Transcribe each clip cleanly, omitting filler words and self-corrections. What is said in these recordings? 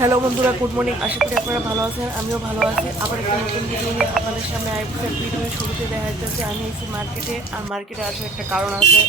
Hello বন্ধুরা, good morning. আশা করি আপনারা ভালো আছেন, আমিও ভালো আছি। আবার একটা নতুন ভিডিও নিয়ে আপনাদের সামনে আইপিএল ভিডিও শুরুতে দেখা যাচ্ছে আমি এসেছি মার্কেটে। আর মার্কেটে আসার একটা কারণ আছে।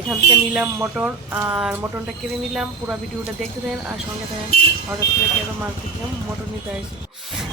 এখান থেকে নিলাম মটন, আর মটনটা কিনে নিলাম। পুরো ভিডিওটা দেখতে দেন আর সঙ্গে থাকেন। হঠাৎ করে কেন মার্কেট নিলাম, মটন নিতে আসি।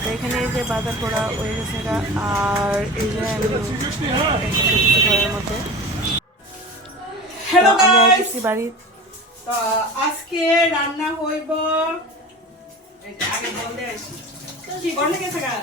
তো এখানে এই যে বাজার করা হয়ে গেছে, আর এই যে ঘরের মধ্যে হ্যালো আমি গাইস, আসছি বাড়ি। তো আজকে রান্না হইব। আগে বলতে আসি কি বলে গেছে গা।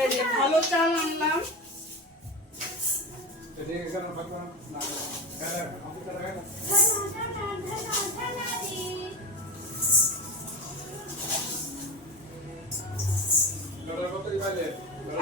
এই যে ভালো চাল আনলাম।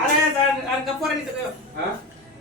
আরে আর পরে নিতে গেল। হ্যাঁ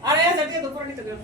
আরে দিয়ে তো পরে নিতে গেল।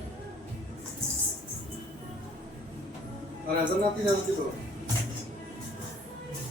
আর আজ না তিন হাজার দিতো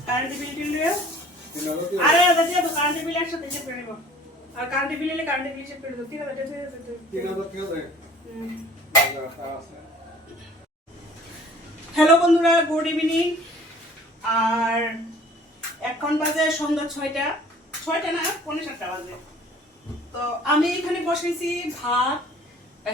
কারেন্ট বিল দিলে আরে দিয়ে তো কারেন্ট বিল একসাথে চেক করে নিব। আর কারেন্ট বিল এলে কারেন্ট বিল চেক করে দাও। 3000 টাকা দিয়ে দাও। 3000 হ্যালো বন্ধুরা, গুড ইভিনিং। আর এখন বাজে সন্ধ্যা 6টা না 6:45 বাজে। তো আমি এখানে বসেছি ভাত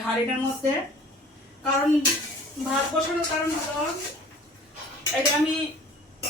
হাঁড়িটার মধ্যে। কারণ ভাত বসানোর কারণ হলো এটা আমি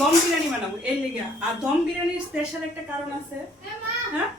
দম বিরিয়ানি বানাবো এর লেগে। আর দম বিরিয়ানির স্পেশাল একটা কারণ আছে। হ্যাঁ,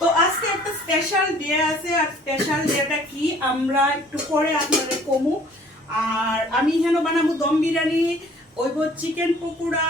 তো আজকে একটা স্পেশাল ডে আছে। আর স্পেশাল ডেটা কি আমরা একটু পরে আপনাদের কমু। আর আমি এখানে বানাবো দম বিরিয়ানি, ওইব চিকেন পকোড়া,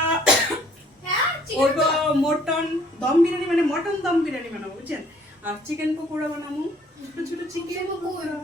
ওইব মটন দম বিরিয়ানি, মানে মটন দম বিরিয়ানি বানাবো, বুঝছেন। আর চিকেন পকোড়া বানাবো, ছোট ছোট চিকেন পকোড়া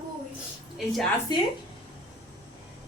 এই যে আছে।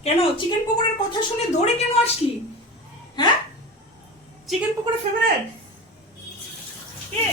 কেন চিকেন পকোড়ার কথা শুনে দৌড়ে কেন আসলি? হ্যাঁ, চিকেন পকোড়া ফেভারিট কে?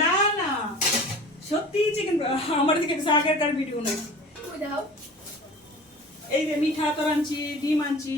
না না, সত্যি চিকেন আমার দিকে আগেরকার ভিডিও নাই। এই যে মিঠা তোর আনছি, ডিম আনছি।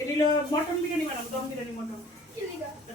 এটা হলো মটন বিরিয়ানি বানাবো, দম বিরিয়ানি মটন।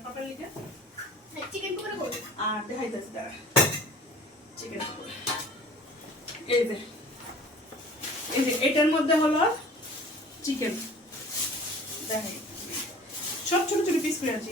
পাপার লিখে চিকেন পকোড়া করব। আর দেখাইতেছি দাঁড়া চিকেন পকোড়া। এই যে এটার মধ্যে হলো চিকেন, দেখাই সব ছোট ছোট পিস করে আছে।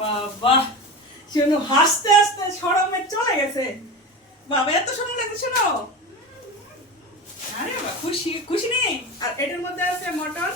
বাবা শোনো, হাসতে হাসতে শরমে চলে গেছে। বাবা এত সময় লাগছে, শোনো। আরে বাবা খুশি খুশি নেই। আর এটার মধ্যে আছে মটন।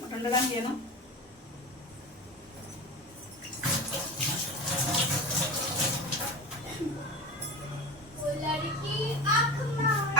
মটনটা দাম দিয়ে নাও।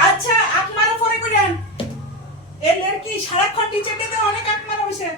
আচ্ছা আকমারও পরে করেন। এর লড়কি সারাক্ষণ টিচার দিতে অনেক আকমার হইছে।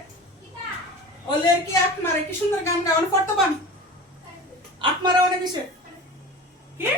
ও লড়কি আকমার কি সুন্দর গান গায়, অনেক ফটোবান আকমার অনেক হইছে। কি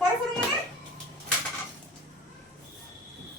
পরে পরে মানে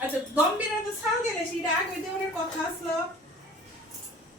আচ্ছা দম বিরিয়ানিতে ছাল গেলে সেটা আগে দেওয়ার কথা আসলো।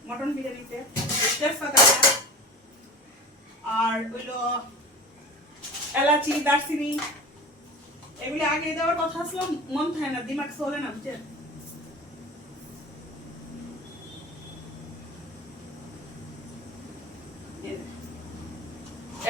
মটন বিরিয়ানিতে তেজপাতা আর হইলো এলাচি দারচিনি এগুলি আগে দেওয়ার কথা আসলো। মন থাকে না, দিমাগ চলে না, বুঝছেন।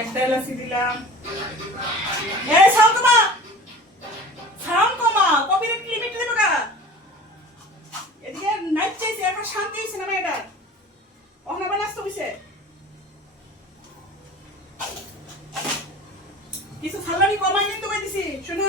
একটা এলাচি দিলাম। এই সাউন্ড কমা, সাউন্ড কমা, কপিরাইট লিমিট দেবে কা। এদিকে নাইট চাইছে, এখন শান্তি হইছে না মেয়েটা। ওখানে বানাস্ত হইছে কিছু ফাল্লানি কমাই কিন্তু কইতেছি, শুনো।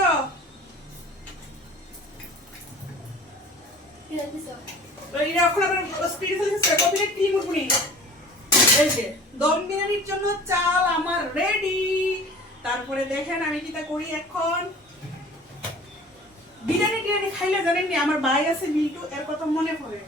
তো এটা এখন আবার স্পিড হইছে, কপিরাইট ক্লিন করবনি। এই যে দম বিরিয়ানির জন্য চাল আমার রেডি। তারপরে দেখেন আমি কিটা করি এখন। বিরিয়ানি খাইলে জানেন নি, আমার ভাই আছে মিল্টু, এর কথা মনে পড়ে।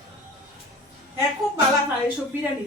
হ্যাঁ খুব ভালো খায় এসব বিরিয়ানি।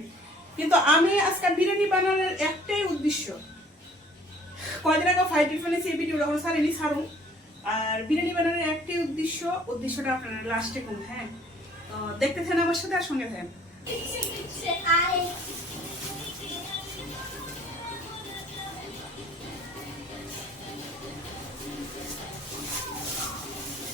কিন্তু আমি আজকে বিরিয়ানি বানানোর একটাই উদ্দেশ্য। কয়দিন আগে ফাইটার ফেলেছি, এই ভিডিওটা এখন ছাড়ুন। আর বিরিয়ানি বানানোর একটাই উদ্দেশ্যটা আপনারা লাস্টে কোন। হ্যাঁ, দেখতে থাকেন আমার সাথে আর সঙ্গে থাকেন।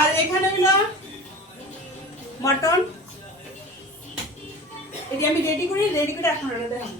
আর এখানে হলো মটন, এটি আমি রেডি করে এখন দেখাবো।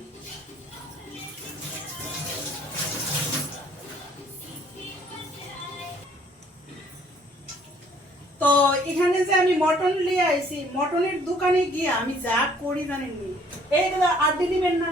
এখানে যে আমি মটন নিয়ে আইছি, মটনের দোকানে গিয়ে আমি যা করি জানেননি, এই দাদা আড্ডি দিবেন না,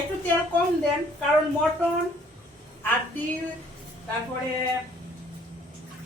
একটু তেল কম দেন, কারণ মটন আড্ডি তারপরে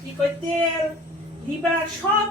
কি কই তেল লিভার সব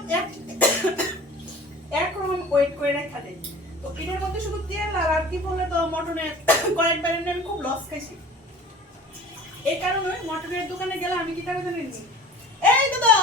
একরকম ওয়েট করে রেখা দেয়। তো এটার মধ্যে শুধু তেল আর আড্ডি বললে তো মটনে কয়েকবার এনে আমি খুব লস খাইছি। এই কারণে মটনের দোকানে গেলে আমি কি করে জানেননি, এই দাদা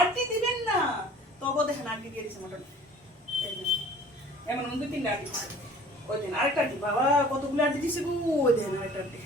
আড্ডি দিবেন না, তবু দেখেন আড্ডি দিয়ে দিচ্ছে মটন, এই যে এমন 2-3টা আড্ডি দিচ্ছে। ওই দিন আরেকটা আড্ডি, বাবা কতগুলো আড্ডি দিচ্ছে গো, ওই দিন আরেকটা আড্ডি।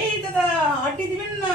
এই দাদা আড্ডি দিবেন না,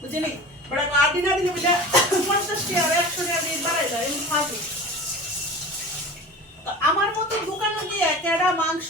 বুঝলি বড় আড্ডি না দিলে বুঝা 50 টাকা আর 100 টাকা দিয়ে বাড়াই যায় এমন ফাঁকি। তো আমার মতো দোকানে গিয়ে কেডা মাংস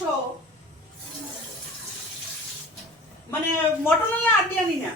মানে মটন আনলে আড্ডি আনি না,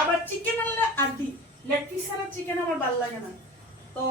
আবার চিকেন আনলে আড্ডি, লেগ পিস ছাড়া চিকেন আমার ভালো লাগে না। তো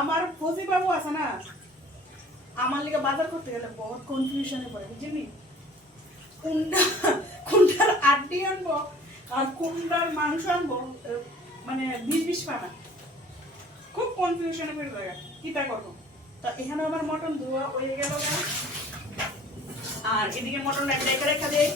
আমার ফজি বাবু আছে না, আমার লিগে বাজার করতে গেলে বহুত কনফিউশনে পড়ে, বুঝলি কোনটার আড্ডি আনবো আর কোনটার মাংস আনবো, মানে 20 পানা, খুব কনফিউশনে পড়ে যায়, কিটা করবো। তো এখানে আমার মটন ধোয়া হয়ে গেল, আর এদিকে মটন একটা রেখা দেয়।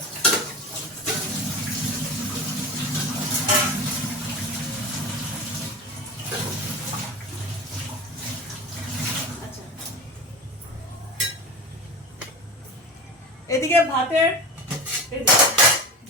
এদিকে ভাতের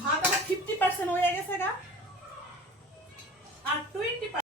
ভাত আমার 50% হয়ে গেছে গা, আর 20